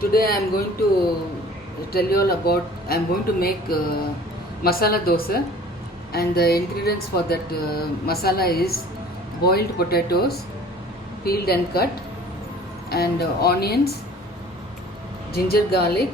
Today I am going to tell you all about, I am going to make masala dosa, and the ingredients for that masala is boiled potatoes, peeled and cut, and onions, ginger garlic,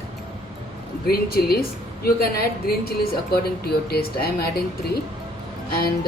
green chilies. You can add green chilies according to your taste. I am adding 3, and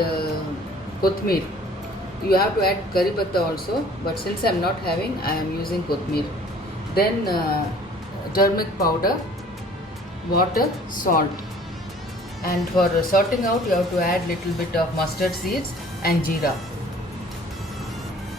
kothmeer. You have to add curry patta also, but since I am not having, I am using kothmeer. Then turmeric powder, water, salt. And for sorting out, you have to add little bit of mustard seeds and jeera.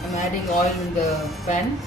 I am adding oil in the pan.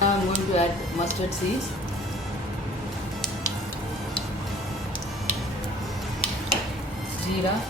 Now I am going to add mustard seeds. Jeera.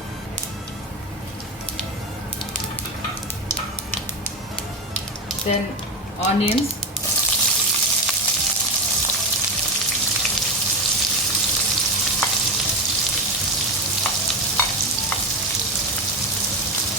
Then onions.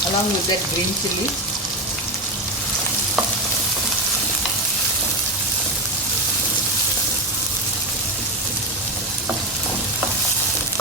Along with that green chili.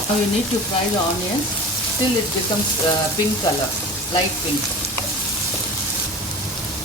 Now you need to fry the onions till it becomes pink color, light pink.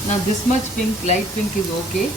Now this much pink, light pink is okay.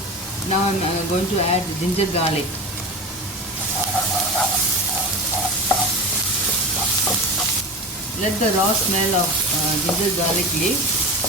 Now I am going to add ginger garlic. Let the raw smell of ginger garlic leave,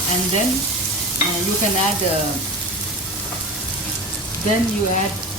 and then you can add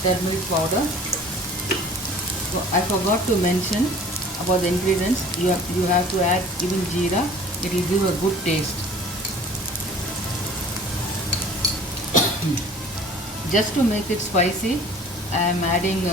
turmeric powder. So I forgot to mention about the ingredients. You have to add even jeera. It will give a good taste. Just to make it spicy, I am adding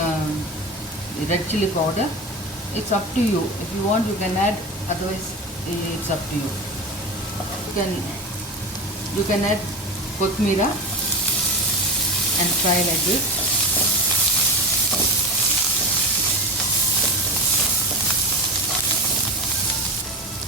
red chili powder. It's up to you. If you want, you can add. Otherwise, it's up to you. You can add kothmeer and fry like this.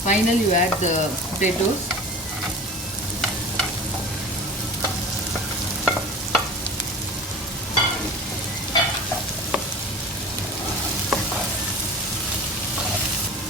Finally, you add the potatoes.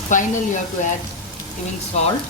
Finally, you have to add even salt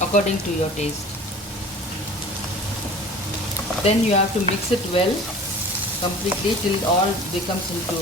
according to your taste. Then you have to mix it well completely till all becomes into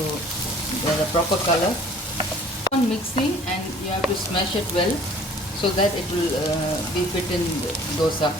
the proper color. On mixing, and you have to smash it well so that it will be fit in dosa.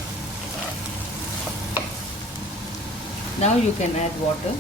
Now you can add water.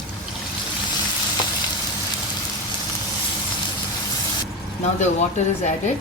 Now the water is added.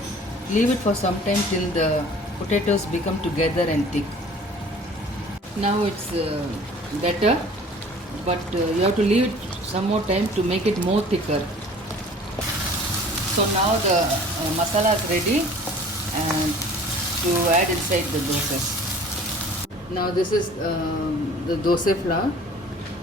Leave it for some time till the potatoes become together and thick. Now it's better, but you have to leave it some more time to make it more thicker. So now the masala is ready and to add inside the dosas. Now this is the dosa flour.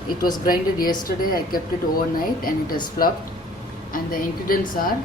It was grinded yesterday. I kept it overnight and it has fluffed. And the ingredients are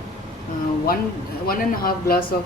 1.5 glass of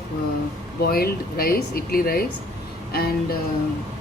boiled rice, idli rice, and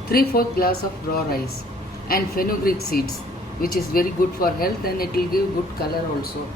3/4 glass of raw rice, and fenugreek seeds, which is very good for health, and it will give good color also,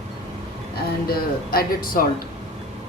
and added salt.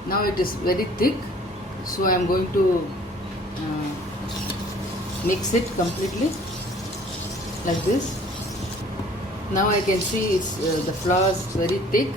Now it is very thick, so I am going to mix it completely like this. Now I can see it's the flour is very thick,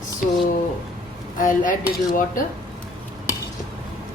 so I'll add little water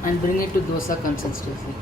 and bring it to dosa consistency.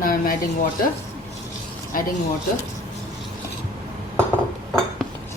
Now I'm adding water.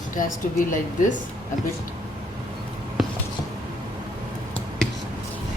It has to be like this, a bit.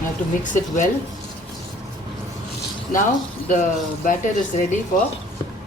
I have to mix it well. Now the batter is ready for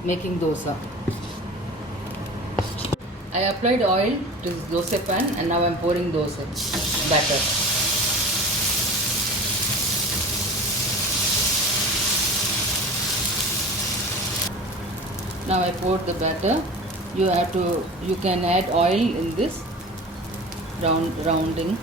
making dosa. I applied oil to this dosa pan, and now I'm pouring dosa batter. Now I poured the batter. You can add oil in this rounding.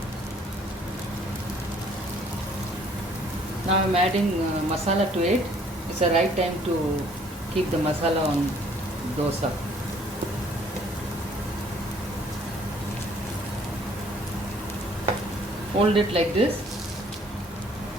Now I am adding masala to it. It's the right time to keep the masala on dosa. Fold it like this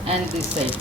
and this side,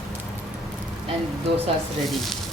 and dosa's ready.